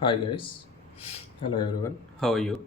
Hi guys, hello everyone. How are you?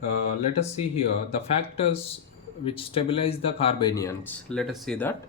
Let us see here the factors which stabilize the carbanions. Let us see that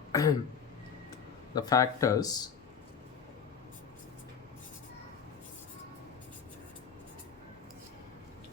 the factors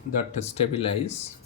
that stabilize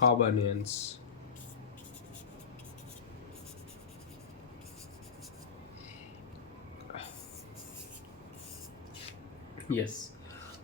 carbanions. Yes.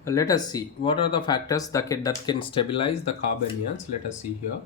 Let us see what are the factors that can stabilize the carbanions. Let us see here.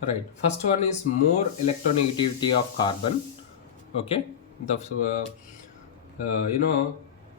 Right. First one is more electronegativity of carbon. Okay. The you know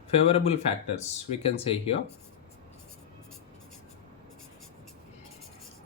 favorable factors we can say here.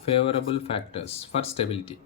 Favorable factors for stability.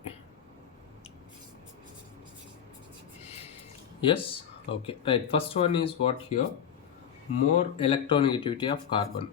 Yes. Okay. Right. First one is what here? More electronegativity of carbon.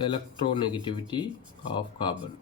Electronegativity of carbon.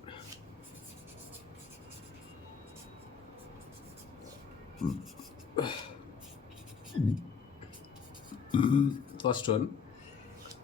First one.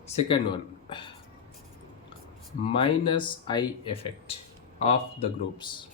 Second one. Minus I effect of the groups.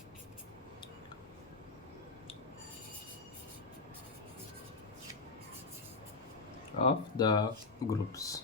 Of the groups.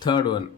Third one.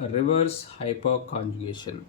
Reverse hyperconjugation.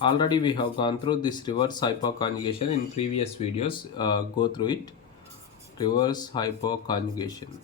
Already we have gone through this reverse hyperconjugation in previous videos. Go through it. Reverse hyperconjugation.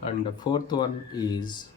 And the fourth one is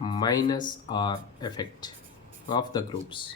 minus R effect of the groups.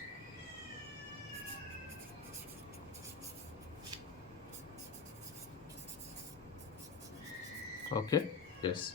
Okay. Yes.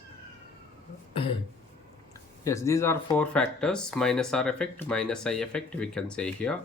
Yes, these are four factors: minus R effect, minus I effect, we can say here,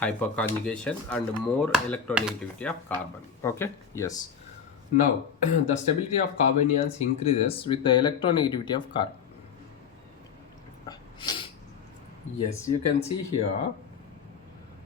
hyperconjugation, and more electronegativity of carbon. Okay. Yes. Now the stability of carbanions increases with the electronegativity of carbon. Yes, you can see here,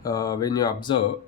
when you observe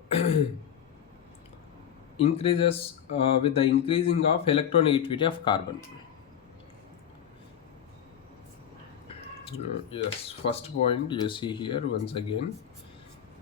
increases with the increasing of electronegativity of carbon. Yes, first point you see here once again,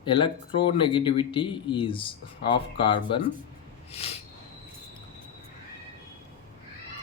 electronegativity is of carbon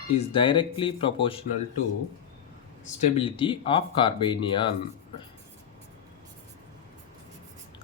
is directly proportional to stability of carbanion.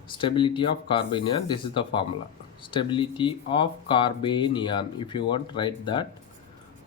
Stability of carbanion, this is the formula. Stability of carbanion, if you want write that,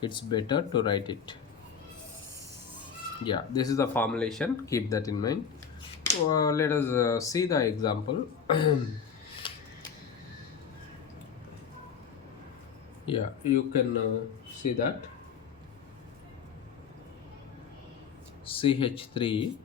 it's better to write it. Yeah, this is the formulation, keep that in mind. Let us see the example. Yeah, you can see that CH3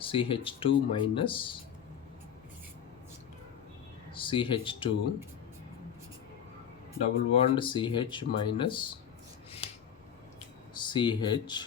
CH2 minus CH2 double bond CH minus CH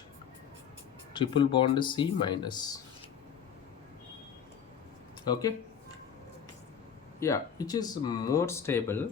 triple bond C minus. Okay. Yeah, which is more stable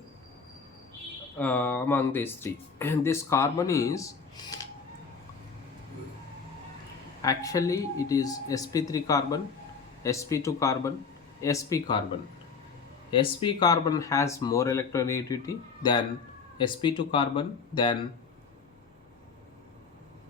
among these three. And this carbon is actually, it is sp3 carbon, sp2 carbon, sp carbon. Sp carbon has more electronegativity than sp2 carbon than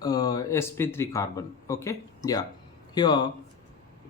sp3 carbon. Okay. Yeah, here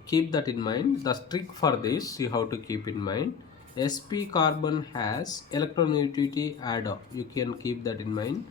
keep that in mind. The trick for this you have to keep in mind, sp carbon has electronegativity adder, you can keep that in mind.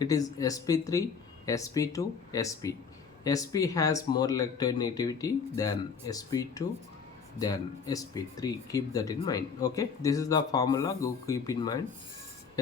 It is sp3 sp2 sp. Sp has more electronegativity than sp2 than sp3, keep that in mind. Okay, this is the formula, go keep in mind.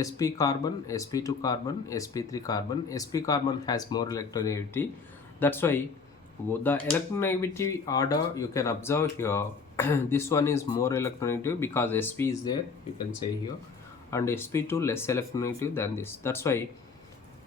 sp carbon, sp2 carbon, sp3 carbon. Sp carbon has more electronegativity, that's why the electronegativity order you can observe here. This one is more electronegative because sp is there, you can say here. and sp2 less electronegative than this. That's why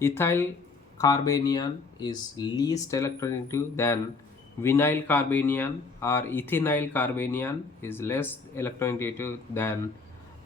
ethyl carbanion is least electronegative than vinyl carbanion, or ethynyl carbanion is less electronegative than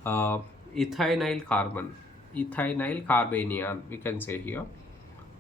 uh, ethynyl carbon, ethynyl carbanion, we can say here.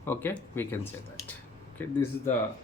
Okay, we can say that. Okay, this is the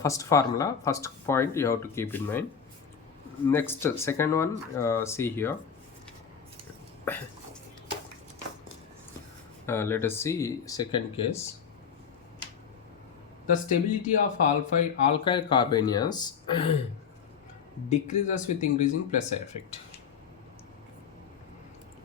first formula, first point you have to keep in mind. Next, second one, see here. Let us see second case. The stability of alkyl carbanions decreases with increasing plus I effect.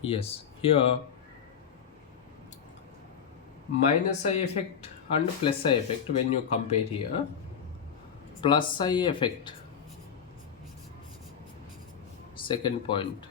Yes, here minus I effect and plus I effect, when you compare here, plus I effect, second point,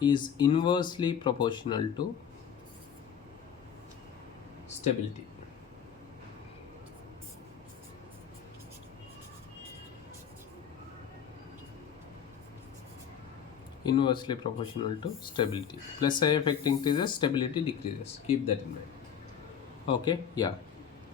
is inversely proportional to stability. Inversely proportional to stability. Plus I effect increases, stability decreases. Keep that in mind. Okay, yeah.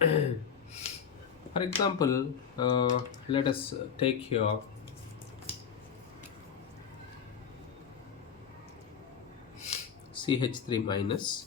For example, let us take here CH3 minus,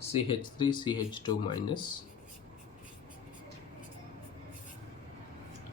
CH3 CH2 minus,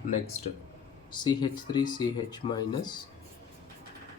next CH3 CH minus,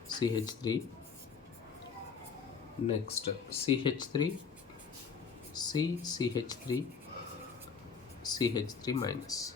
CH3, next CH3 CH3 CH3 minus.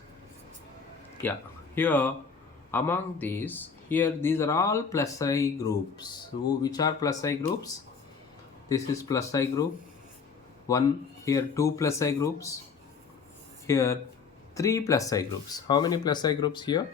Yeah, here among these, here these are all plus I groups. Which are plus I groups? This is plus I group 1, here 2 plus I groups, here 3 plus I groups. How many plus I groups here?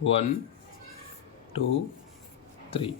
1, 2, 3.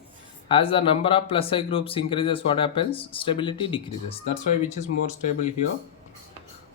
As the number of plus I groups increases, what happens? Stability decreases. That's why which is more stable here?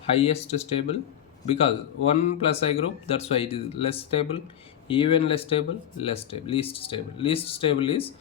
Highest stable, because 1 plus I group, that's why it is less stable, even less stable, less stable, least stable. Least stable is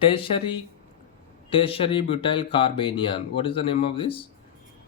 tertiary butyl carbanion. What is the name of this?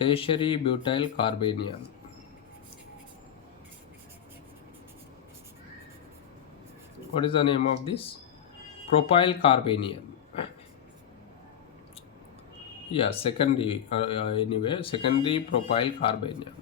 Tertiary butyl carbanion. What is the name of this? Propyl carbanion. Yeah, secondary, anyway, secondary propyl carbanion.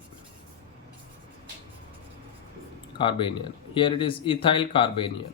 Here it is ethyl carbanion.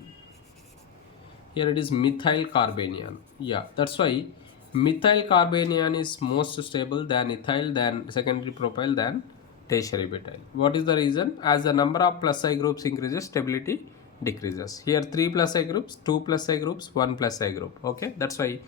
Here it is methyl carbanion. Yeah, that's why methyl carbanion is most stable than ethyl, than secondary propyl, than tertiary butyl. What is the reason? As the number of plus I groups increases, stability decreases. Here 3 plus I groups, 2 plus I groups, 1 plus I group. Okay, that's why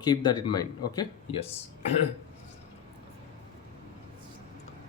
keep that in mind. Okay, yes.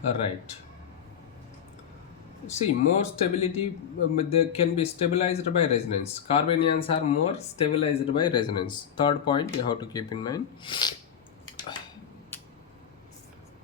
All right. See, more stability, they can be stabilized by resonance. Carbanions are more stabilized by resonance. Third point you have to keep in mind.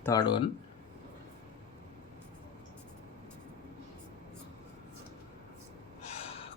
Third one.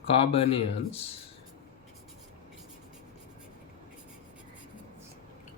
Carbanions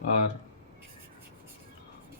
are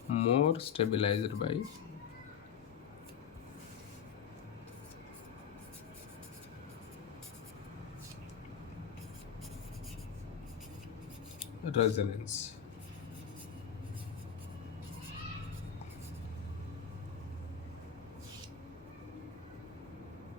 more stabilized by resonance.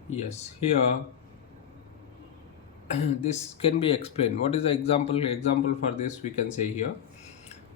Yes, here this can be explained. What is the example for this? We can say here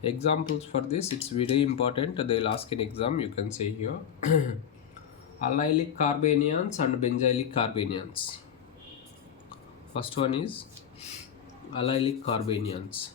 examples for this, it's very important, they'll ask in exam. You can say here allylic carbanions and benzylic carbanions. First one is allylic carbanions.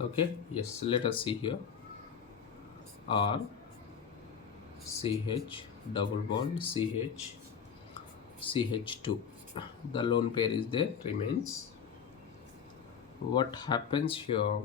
Okay, yes, let us see here. R CH double bond CH CH2, the lone pair is there, remains. What happens here?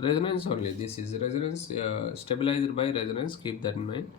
resonance only. This is resonance, stabilized by resonance, keep that in mind.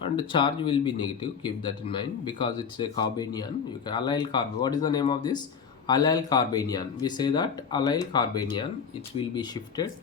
And charge will be negative, keep that in mind, because it's a carbanion. You can allyl carbon. What is the name of this? Allyl carbanion. We say that allyl carbanion, it will be shifted,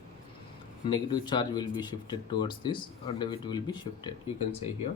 negative charge will be shifted towards this, and it will be shifted, you can say here,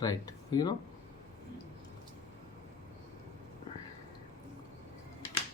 right?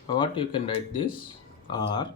What you can write this, R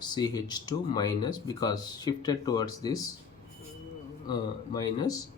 CH2 minus, because shifted towards this, minus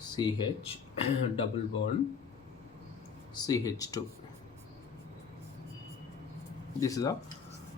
CH double bond CH2. This is a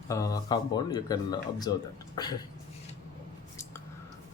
compound, you can observe that.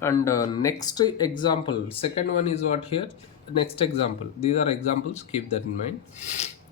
And next example, second one is what here, next example, these are examples, keep that in mind.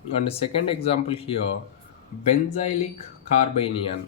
And the second example here, benzylic carbanion.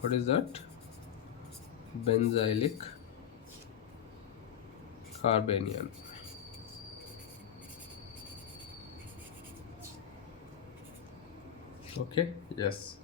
What is that? Benzylic carbanion. Okay, yes.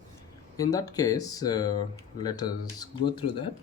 In that case, let us go through that.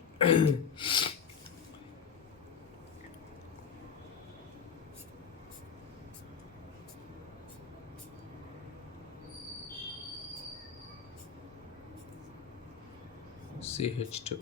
CH2.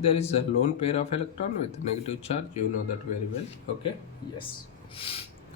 There is a lone pair of electron with negative charge, you know that very well. Okay, yes.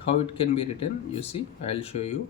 How it can be written, you see, I'll show you.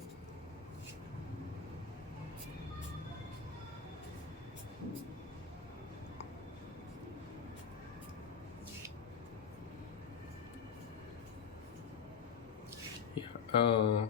Yeah,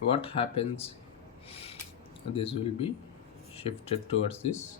what happens, this will be shifted towards this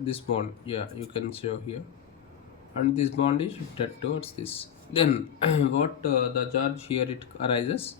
this bond, yeah, you can show here, and this bond is shifted towards this. Then what the charge here it arises,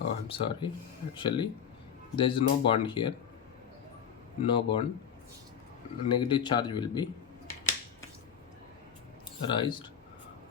oh I'm sorry, actually there is no bond here, no bond, negative charge will be raised,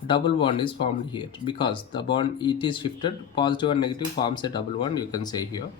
double bond is formed here, because the bond it is shifted, positive and negative forms a double bond, you can say here,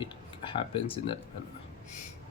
it happens in that manner.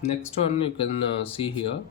Next one you can see here,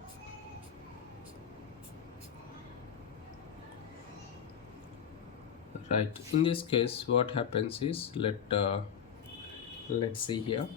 right? In this case what happens is, let's see here,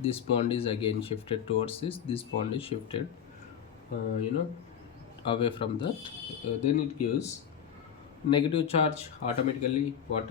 this bond is again shifted towards this bond is shifted away from that, then it gives negative charge automatically. What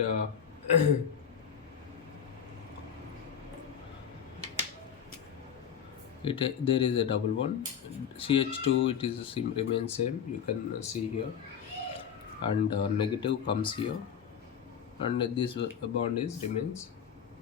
there is a double bond, CH2, it is remains same, you can see here, and negative comes here, and this bond is remains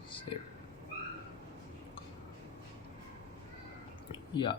same. Yeah,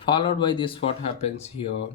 followed by this, what happens here,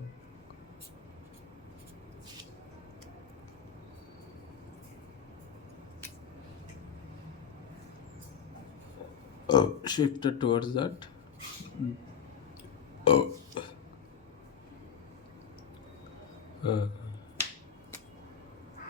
shifted towards that,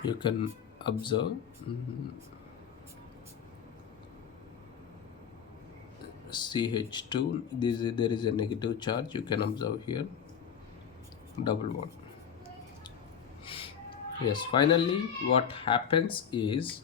you can observe, CH2, there is a negative charge, you can observe here, double bond. Yes, finally what happens is,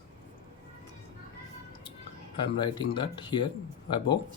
I'm writing that here above,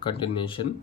continuation,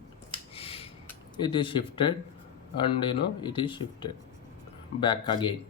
it is shifted, and it is shifted back again.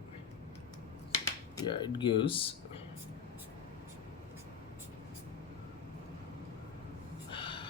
Yeah, it gives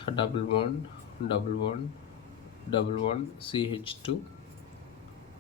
a double bond, double bond, double bond, CH2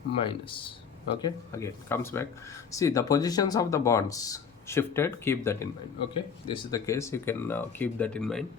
minus. Okay, again comes back. See, the positions of the bonds shifted, keep that in mind. Okay, this is the case, you can keep that in mind.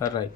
All right.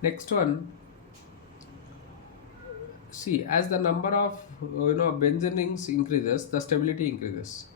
Next one, see, as the number of benzene rings increases, the stability increases.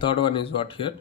Third one is what here,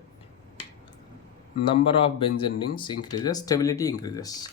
number of benzene rings increases, stability increases.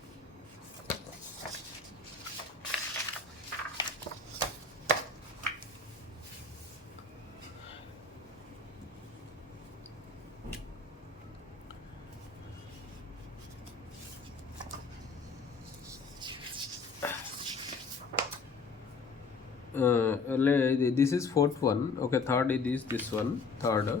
this is fourth one. Okay, third is this one. Third,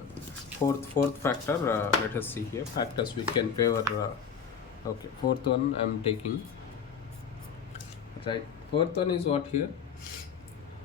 fourth factor. Let us see here. Factors we can favor. Okay, fourth one I'm taking. Right. Fourth one is what here?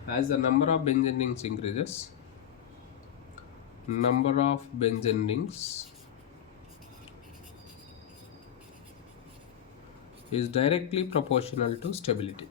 As the number of benzene rings increases, number of benzene rings is directly proportional to stability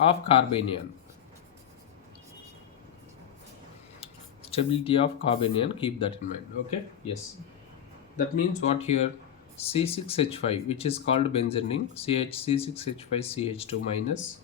of carbanion. Stability of carbanion, keep that in mind. Okay, yes, that means what here? C6H5, which is called benzene ring, C6H5 CH2 minus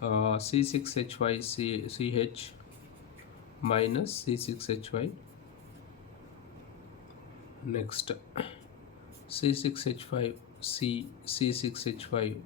C6H5 CH minus C6H5. Next, C6H5 C6H5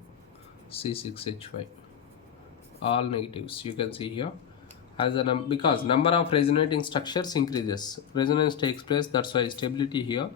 C6H5, all negatives you can see here. As a because number of resonating structures increases, resonance takes place, that's why stability here.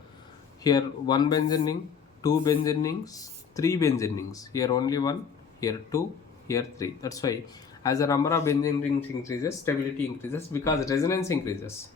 Here one benzene ring, two benzene rings, three benzene rings, here only one, here two, here three. That's why as the number of benzene rings increases, stability increases, because resonance increases.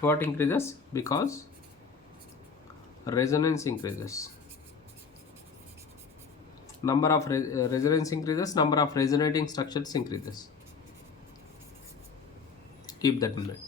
What increases? Because resonance increases. Number of resonance increases, number of resonating structures increases. Keep that in mind.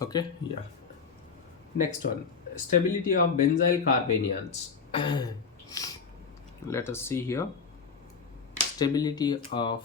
Okay, yeah. Next one, stability of benzyl carbanions. Let us see here. Stability of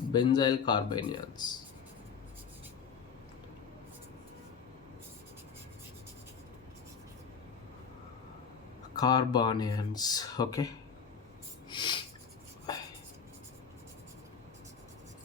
benzyl carbanions. Okay.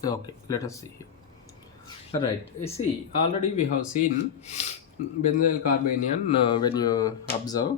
Okay, let us see here. All right, you see, already we have seen benzyl carbanion. When you observe,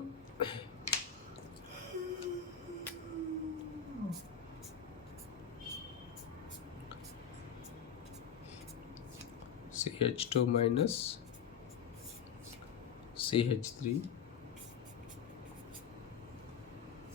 CH2 minus CH3,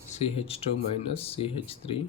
CH2 minus CH3,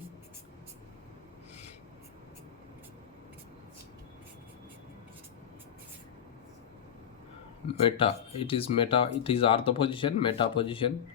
meta, it is ortho position, meta position,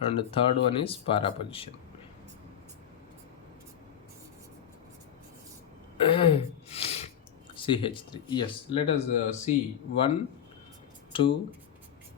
and the third one is para position. CH3, yes, let us see 1, 2,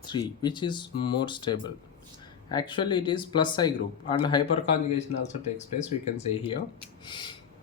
3, which is more stable. Actually it is plus I group, and hyperconjugation also takes place. We can say here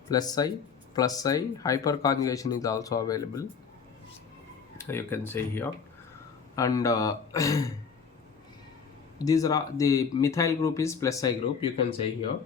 plus I hyperconjugation is also available, you can say here. And these are the methyl group is plus I group, you can say here.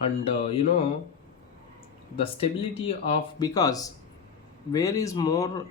And the stability of, because where is more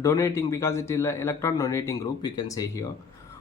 donating, because it is electron donating group, you can say here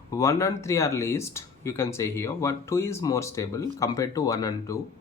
1 and 3 are least, you can say here. 1, 2 is more stable compared to 1 and 2.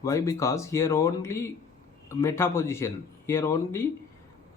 Why? Because here only meta position, here only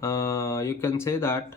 you can say that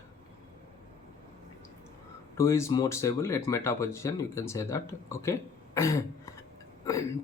2 is more stable at meta position, you can say that. Okay.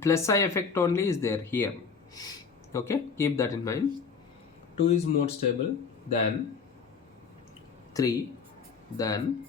Plus I effect only is there here. Okay, keep that in mind. 2 is more stable than 3 than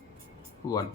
1.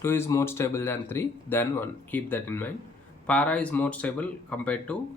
2 is more stable than 3 than 1. Keep that in mind. Para is more stable compared to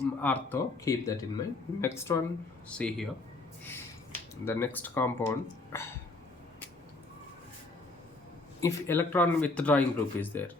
ortho. Keep that in mind. Next one, see here. The next compound, if electron withdrawing group is there,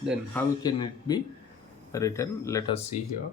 then how can it be written? Let us see here.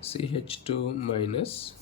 CH2 minus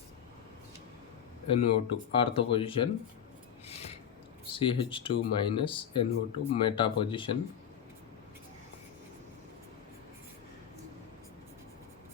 NO2 ortho position, CH2 minus NO2 meta position.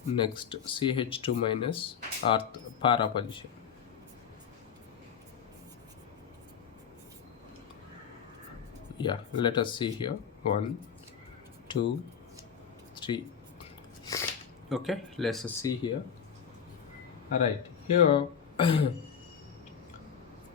Next, CH2 minus para position. Yeah, let us see here. 1, 2, 3. Okay, let's see here. All right, here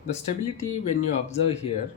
the stability, when you observe here,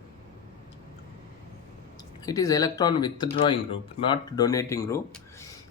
it is electron withdrawing group, not donating group.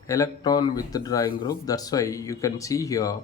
Electron withdrawing group, that's why you can see here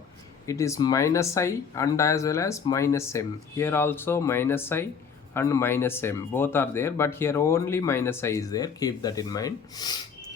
it is minus I and as well as minus M. Here also minus I and minus M, both are there, but here only minus I is there. Keep that in mind.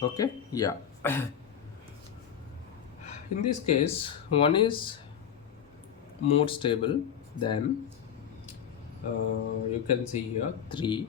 Okay, yeah. In this case, one is more stable than you can see here 3.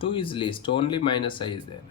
2 is least, only minus I is there.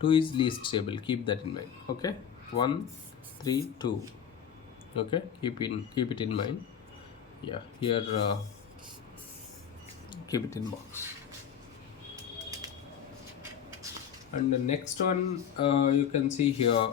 2 is least stable, keep that in mind. Okay, 1 3 2. Okay, keep it in mind. Yeah, here keep it in box. And the next one, you can see here,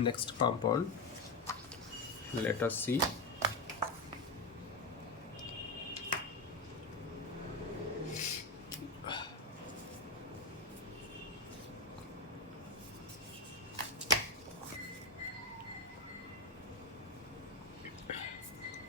next compound, let us see.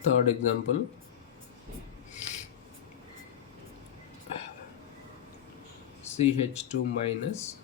Third example, CH2 minus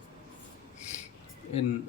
in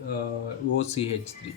OCH3.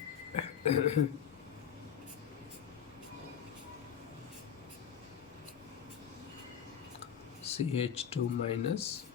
CH2 minus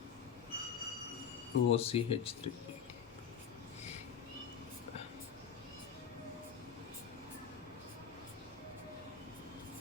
OCH3.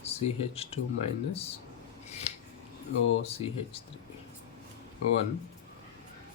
CH2 minus OCH3. 1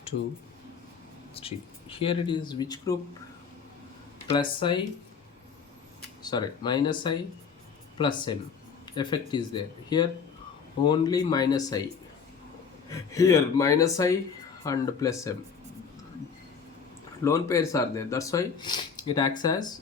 2 3. Here it is which group? Plus I, sorry, minus I plus M. Effect is there. Here only minus I. Here minus I and plus M. Lone pairs are there. That's why it acts as,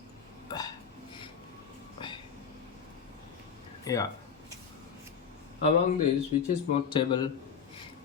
yeah. Among these, which is more stable?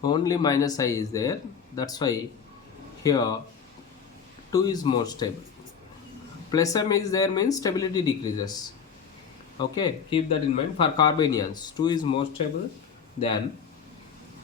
Only minus I is there. That's why here 2 is more stable. Plus M is there means stability decreases. Okay, keep that in mind. For carbanions, 2 is more stable than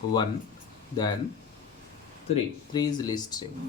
1 than 3. 3 is least stable.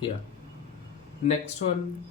Yeah. Next one,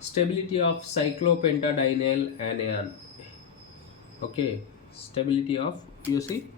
stability of cyclopentadienyl anion. Okay, stability of, you see,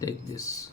take this.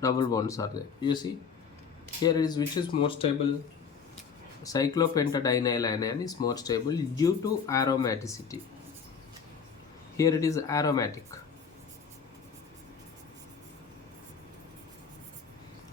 Double bonds are there. You see, here it is which is more stable. Cyclopentadienyl anion is more stable due to aromaticity. Here it is aromatic.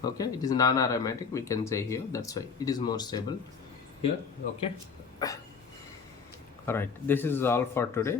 Okay, it is non-aromatic, we can say here. That's why it is more stable here. Okay. All right, this is all for today,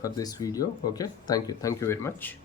for this video. Okay, thank you very much.